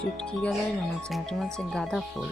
চুটকি গাদাই মনে হচ্ছে না, এটা মনে হচ্ছে গাঁদা ফুল।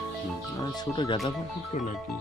ছোট গাঁদা ফুল ফুটতো নাকি?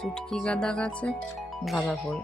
চুটকি গাঁদা গাছে গাঁদা ফুল।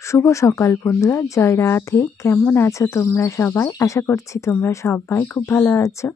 শুভ সকাল বন্ধুরা, জয় রাধে। কেমন আছো তোমরা সবাই? আশা করছি তোমরা সবাই খুব ভালো আছো।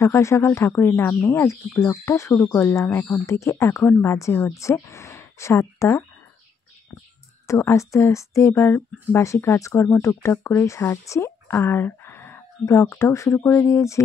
সকাল সকাল ঠাকুরের নাম নিয়ে আজকে ব্লগটা শুরু করলাম এখন থেকে। এখন বাজে হচ্ছে 7টা। তো আস্তে আস্তে এবার বাসি কাজকর্ম টুকটাক করে সারছি আর ব্লগটাও শুরু করে দিয়েছি।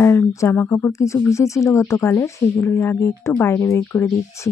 আর জামা কাপড় কিছু ভিজেছিল গতকালে, সেগুলোই আগে একটু বাইরে বের করে দিচ্ছি।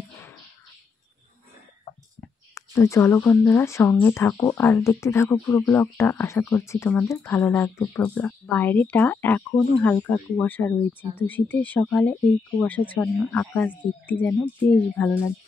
তো চলো বন্ধুরা, সঙ্গে থাকো আর দেখতে থাকো পুরো ব্লগটা। আশা করছি তোমাদের ভালো লাগবে পুরো ব্লগ। বাইরেটা এখনো হালকা কুয়াশা রয়েছে, তো শীতের সকালে এই কুয়াশাচ্ছন্ন আকাশ দেখতে যেন বেশ ভালো লাগে।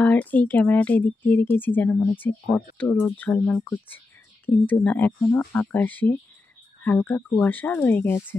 আর এই ক্যামেরাটা এদিক দিয়ে রেখেছি যেন মনে হচ্ছে কত রোদ ঝলমল করছে, কিন্তু না, এখনো আকাশে হালকা কুয়াশা রয়ে গেছে।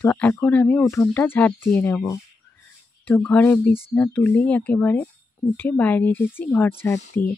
তো এখন আমি উঠোনটা ঝাড় দিয়ে নেব। তো ঘরে বিছনা তুলেই একেবারে উঠে বাইরে এসেছি ঘর ঝাড় দিয়ে।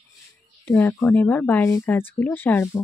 তো এখন এবার বাইরের কাজগুলো সারবো।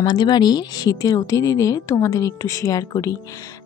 আমাদের বাড়ির শীতের অতিথিদের তোমাদের একটু শেয়ার করি।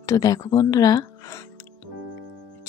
তো দেখো বন্ধুরা,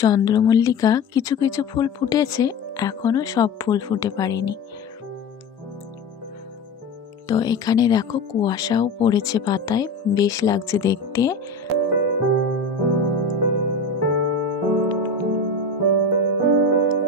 চন্দ্রমল্লিকা কিছু কিছু ফুল ফুটেছে, এখনো সব ফুল ফুটে পারেনি। তো এখানে দেখো কুয়াশাও পড়েছে পাতায়, বেশ লাগছে দেখতে।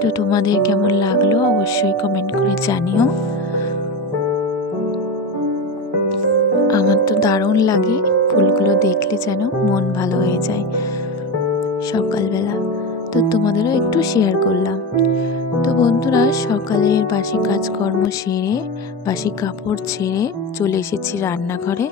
তো তোমাদের কেমন লাগলো অবশ্যই কমেন্ট করে জানিও। আমার তো দারুণ লাগে, ফুলগুলো দেখলে যেন মন ভালো হয়ে যায় সকালবেলা। তো তোমাদেরও একটু শেয়ার করলাম। তো বন্ধুরা, সকালের বাসি কাজকর্ম সেরে বাসি কাপড় ছেড়ে চলে এসেছি রান্নাঘরে।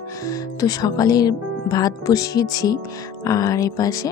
তো সকালের ভাত বসিয়েছি আর এপাশে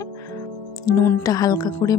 নুনটা হালকা করে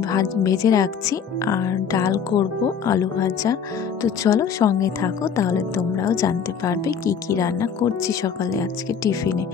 ভেজে রাখছি আর ডাল করব, আলু ভাজা। তো চলো সঙ্গে থাকো, তাহলে তোমরাও জানতে পারবে কি কি রান্না করছি সকালে আজকে টিফিনে।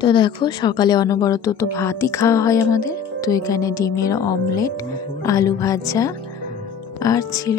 তো দেখো, সকালে অনবরত তো ভাতই খাওয়া হয় আমাদের। তো এখানে ডিমের অমলেট, আলু ভাজা আর ছিল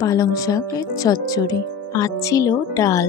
পালং শাকের চচ্চড়ি আর ছিল ডাল।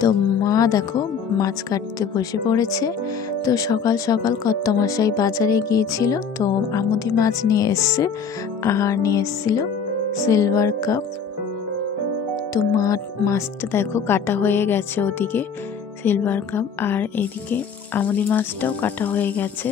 তো মা দেখো মাছ কাটতে বসে পড়েছে। তো সকাল সকাল কর্তামশাই বাজারে গিয়েছিল, তো আমুদি মাছ নিয়ে এসছে আর নিয়ে এসেছিল সিলভার কাপ। তো মাছটা দেখো কাটা হয়ে গেছে ওদিকে সিলভার কাপ, আর এদিকে আমুদি মাছটাও কাটা হয়ে গেছে।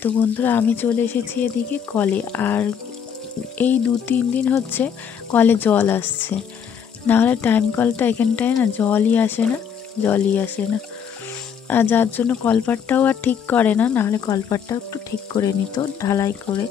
তো বন্ধুরা, আমি চলে এসেছি এদিকে কলে। আর এই 2-3 দিন হচ্ছে কলে জল আসছে, নাহলে টাইম কলটা এখানটায় না জলই আসে না। আর যার জন্য কলপাটটাও আর ঠিক করে না, নাহলে কলপাটটাও একটু ঠিক করে নিত ঢালাই করে,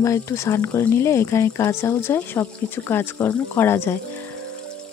বা একটু স্নান করে নিলে এখানে কাচাও যায়, সব কিছু কাজকর্ম করা যায়।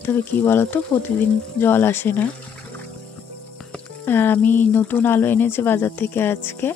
তবে কি বলতো, প্রতিদিন জল আসে না। আর আমি নতুন আলু এনেছি বাজার থেকে আজকে,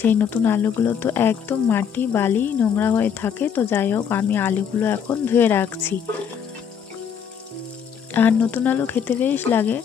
সেই নতুন আলুগুলো তো একদম মাটি বালি নোংরা হয়ে থাকে। তো যাই হোক, আমি আলুগুলো এখন ধুয়ে রাখছি। আর নতুন আলু খেতে বেশ লাগে।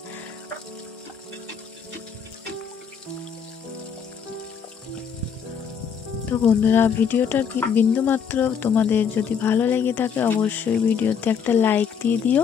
তো বন্ধুরা, ভিডিওটা কি বিন্দুমাত্র তোমাদের যদি ভালো লেগে থাকে অবশ্যই ভিডিওতে একটা লাইক দিয়ে দিও,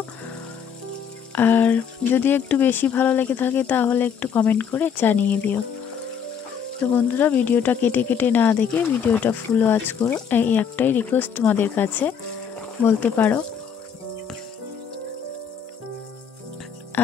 আর যদি একটু বেশি ভালো লেগে থাকে তাহলে একটু কমেন্ট করে জানিয়ে দিও। তো বন্ধুরা, ভিডিওটা কেটে কেটে না দেখে ভিডিওটা ফুল ওয়াচ করো, এই একটাই রিকোয়েস্ট তোমাদের কাছে বলতে পারো।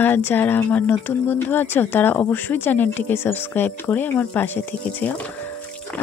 আর যারা আমার নতুন বন্ধু আছো তারা অবশ্যই চ্যানেলটিকে সাবস্ক্রাইব করে আমার পাশে থেকে যেও।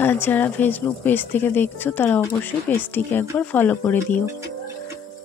আর যারা ফেসবুক পেজ থেকে দেখছো তারা অবশ্যই পেজটিকে একবার ফলো করে দিও।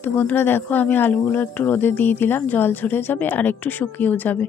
তো বন্ধুরা দেখো, আমি আলুগুলো একটু রোদে দিয়ে দিলাম, জল ঝরে যাবে আর একটু শুকিয়েও যাবে।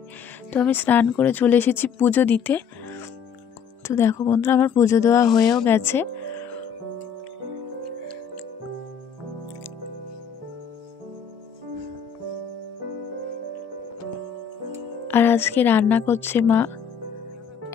তো আমি স্নান করে চলে এসেছি পুজো দিতে। তো দেখো বন্ধুরা, আমার পুজো দেওয়া হয়েও গেছে। আর আজকে রান্না করছে মা।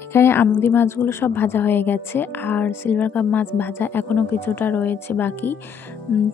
এখানে আমুদি মাছগুলো সব ভাজা হয়ে গেছে, আর সিলভার কাপ মাছ ভাজা এখনও কিছুটা রয়েছে বাকি।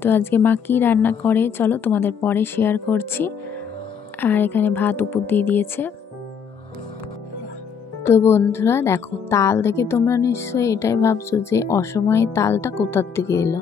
তো আজকে মা কী রান্না করে চলো তোমাদের পরে শেয়ার করছি। আর এখানে ভাত উপর দিয়ে দিয়েছে। তো বন্ধুরা দেখো, তাল দেখে তোমরা নিশ্চয়ই এটাই ভাবছো যে অসময়ে তালটা কোথার থেকে এলো।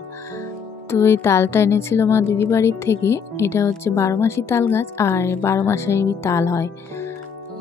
তো এই তালটা এনেছিল মা দিদি বাড়ির থেকে। এটা হচ্ছে 12 মাসি তাল গাছ, আর 12 মাসেই তাল হয়,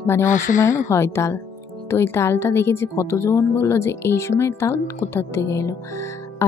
মানে অসময়েও হয় তাল। তো এই তালটা দেখেছি কতজন বললো যে এই সময় তাল কোথার থেকে এলো।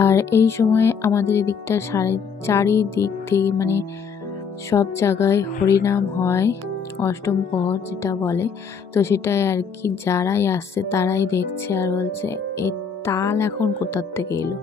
আর এই সময়ে আমাদের এদিকটা চারিদিক থেকে মানে সব জায়গায় হরিনাম হয়, অষ্টম প্রহর যেটা বলে। তো সেটাই আর কি, যারাই আসছে তারাই দেখছে আর বলছে এই তাল এখন কোথার থেকে এলো।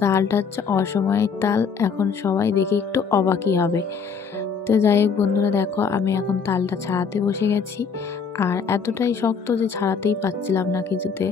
তালটা হচ্ছে অসময়ের তাল, এখন সবাই দেখে একটু অবাকই হবে। তো যাই হোক বন্ধুরা দেখো, আমি এখন তালটা ছাড়াতে বসে গেছি। আর এতটাই শক্ত যে ছাড়াতেই পাচ্ছিলাম না কিছুতে,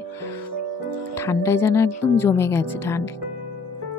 ঠান্ডায় যেন একদম জমে গেছে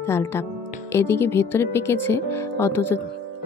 তালটা। এদিকে ভেতরে পেকেছে, অথচ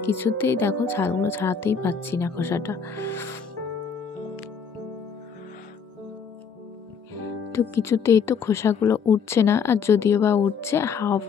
কিছুতেই দেখো ছালগুলো ছাড়াতেই পাচ্ছি না, খোসাটা। তো কিছুতেই তো খোসাগুলো উঠছে না, আর যদিও বা উঠছে হাফ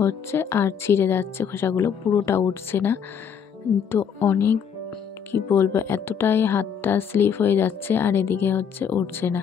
হচ্ছে আর ছিঁড়ে যাচ্ছে, খোসাগুলো পুরোটা উঠছে না। তো অনেক কি বলবো, এতটাই হাতটা স্লিপ হয়ে যাচ্ছে, আর এদিকে হচ্ছে উঠছে না।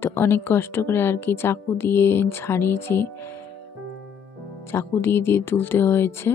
তো অনেক কষ্ট করে আর কি চাকু দিয়ে ছাড়িয়েছি, চাকু দিয়ে দিয়ে তুলতে হয়েছে।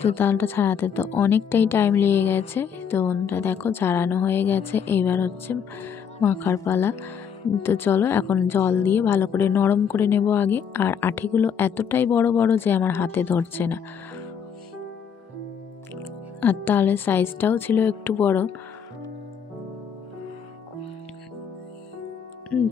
তো তালটা ছাড়াতে তো অনেকটাই টাইম লেগে গেছে। তো ওটা দেখো ছাড়ানো হয়ে গেছে, এবার হচ্ছে মাখার পালা। তো চলো এখন জল দিয়ে ভালো করে নরম করে নেব আগে। আর আঠিগুলো এতটাই বড় বড় যে আমার হাতে ধরছে না, আর তালের সাইজটাও ছিল একটু বড়।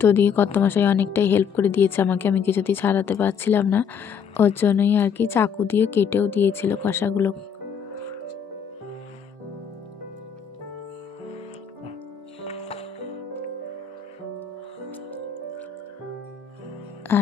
তো দিয়ে কর্তামশাই অনেকটাই হেল্প করে দিয়েছে আমাকে, আমি কিছুতেই ছাড়াতে পারছিলাম না, ওর জন্যই আর কি চাকু দিয়ে কেটেও দিয়েছিল কষাগুলো।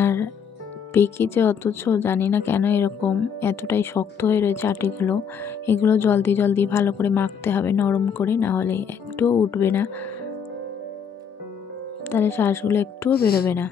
আর পেকে যে অথচ জানি না কেন এরকম এতটাই শক্ত হয়ে রয়েছে আটিগুলো। এগুলো জলদি জলদি ভালো করে মাখতে হবে নরম করে, না হলে একটুও উঠবে না, তাহলে শ্বাসগুলো একটুও বেরোবে না।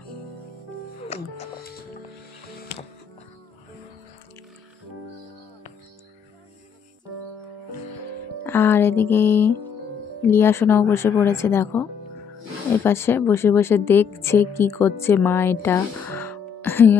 আর এদিকে লিয়া সোনাও বসে পড়েছে দেখো, এপাশে বসে বসে দেখছে কি করছে মা এটা,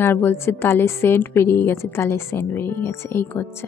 আর বলছে তালের সেন্ট বেরিয়ে গেছে, তালের সেন্ট বেরিয়ে গেছে, এই করছে।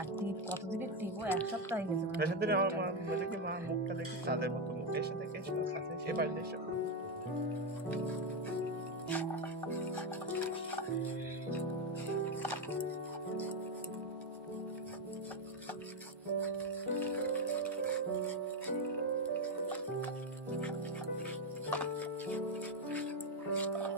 আর কতদিনের টিপো, এক সপ্তাহ হয়ে গেছে মনে হয়। সেদিন আমার মা বলে কি, মা মুখটা দেখি তাদের মতো মুখ, এসে দেখে এসে কাছে সে বাড়িতে এসে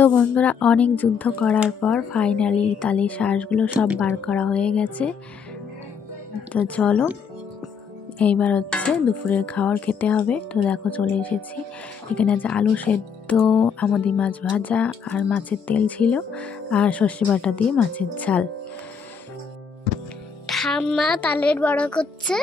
তো বন্ধুরা অনেক যুদ্ধ করার পর ফাইনালি তালের শাঁসগুলো সব বার করা হয়ে গেছে। তো চলো এইবার হচ্ছে দুপুরের খাবার খেতে হবে। তো দেখো চলে এসেছি, এখানে আছে আলু সেদ্ধ, আমুদি মাছ ভাজা আর মাছের তেল ছিল, আর সর্ষে বাটা দিয়ে মাছের ঝাল। ঠাম্মা তালের বড়া করছে।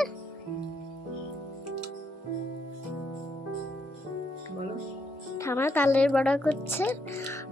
ঠাম্মা তালের বড়া করছে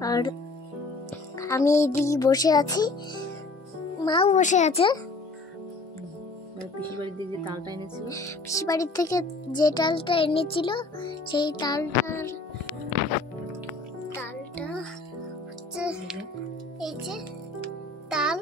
আর আমি এইদিকে বসে আছি, মাও বসে আছে। পিসির বাড়ির দিকে যে তালটা এনেছিল, পিসি বাড়ির থেকে যে তালটা এনেছিল সেই তালটা হচ্ছে এই যে তাল।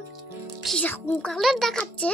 কিরকম কালার দেখাচ্ছে,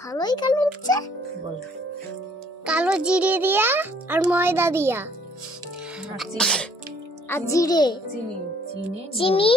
ভালোই কালার হচ্ছে। বল। কালো জিরে দিয়া আর ময়দা দিয়া আর জিরে, চিনি,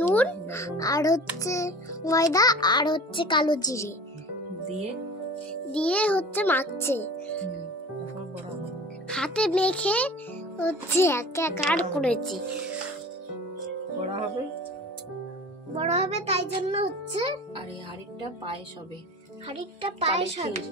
নুন আর হচ্ছে ময়দা আর হচ্ছে কালো জিরে দিয়ে হচ্ছে মাখছে। হাতে মেখে হচ্ছে একাকার করেছি। বড় হবে তাই জন্য হচ্ছে। আর এই আরেকটা পায়েস হবে, আরেকটা পায়েস হবে,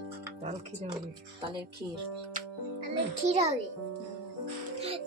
তালের ক্ষীর। তালের ক্ষীর হবে,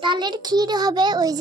তালের ক্ষীর হবে। ওই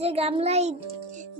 যে গামলায়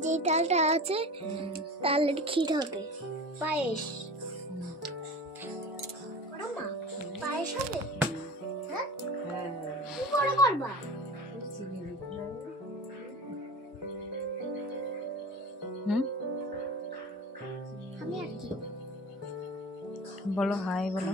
যে তালটা আছে তালের ক্ষীর হবে, পায়েস। পায়েস হবে। হ্যাঁ কি করে করবা? আমি আর কি বলো হাই, বলো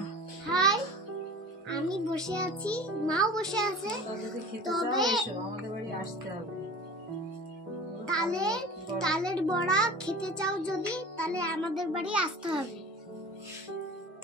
হাই। আমি বসে আছি, মাও বসে আছে। তবে আমাদের বাড়ি আসতে হবে। তালের বড়া খেতে চাও যদি, তাহলে আমাদের বাড়ি আসতে হবে,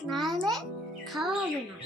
না হলে খাওয়া হবে না।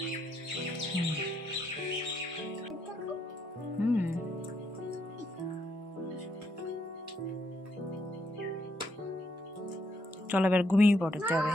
চলো এবার ঘুমিয়ে পড়তে হবে।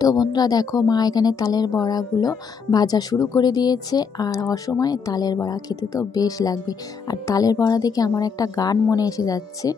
তো বন্ধুরা দেখো মা এখানে তালের বড়াগুলো ভাজা শুরু করে দিয়েছে, আর অসময়ে তালের বড়া খেতে তো বেশ লাগবে। আর তালের বড়া দেখে আমার একটা গান মনে এসে যাচ্ছে,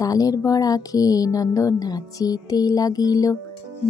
তালের বড়া খেয়ে নন্দ নাচিতেই লাগিল,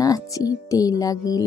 নাচিতেই লাগিল।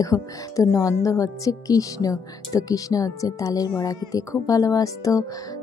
তো নন্দ হচ্ছে কৃষ্ণ, তো কৃষ্ণ হচ্ছে তালের বড়া খেতে খুব ভালোবাসতো।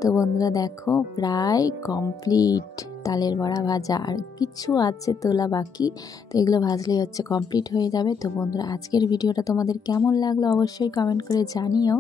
তো বন্ধুরা দেখো প্রায় কমপ্লিট তালের বড়া ভাজা, আর কিছু আছে তোলা বাকি। তো এগুলো ভাজলেই হচ্ছে কমপ্লিট হয়ে যাবে। তো বন্ধুরা আজকের ভিডিওটা তোমাদের কেমন লাগলো অবশ্যই কমেন্ট করে জানিও,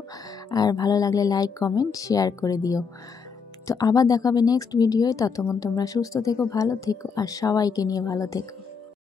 আর ভালো লাগলে লাইক কমেন্ট শেয়ার করে দিও। তো আবার দেখা হবে নেক্সট ভিডিওয়। ততক্ষণ তোমরা সুস্থ থেকো, ভালো থেকো, আর সবাইকে নিয়ে ভালো থেকো।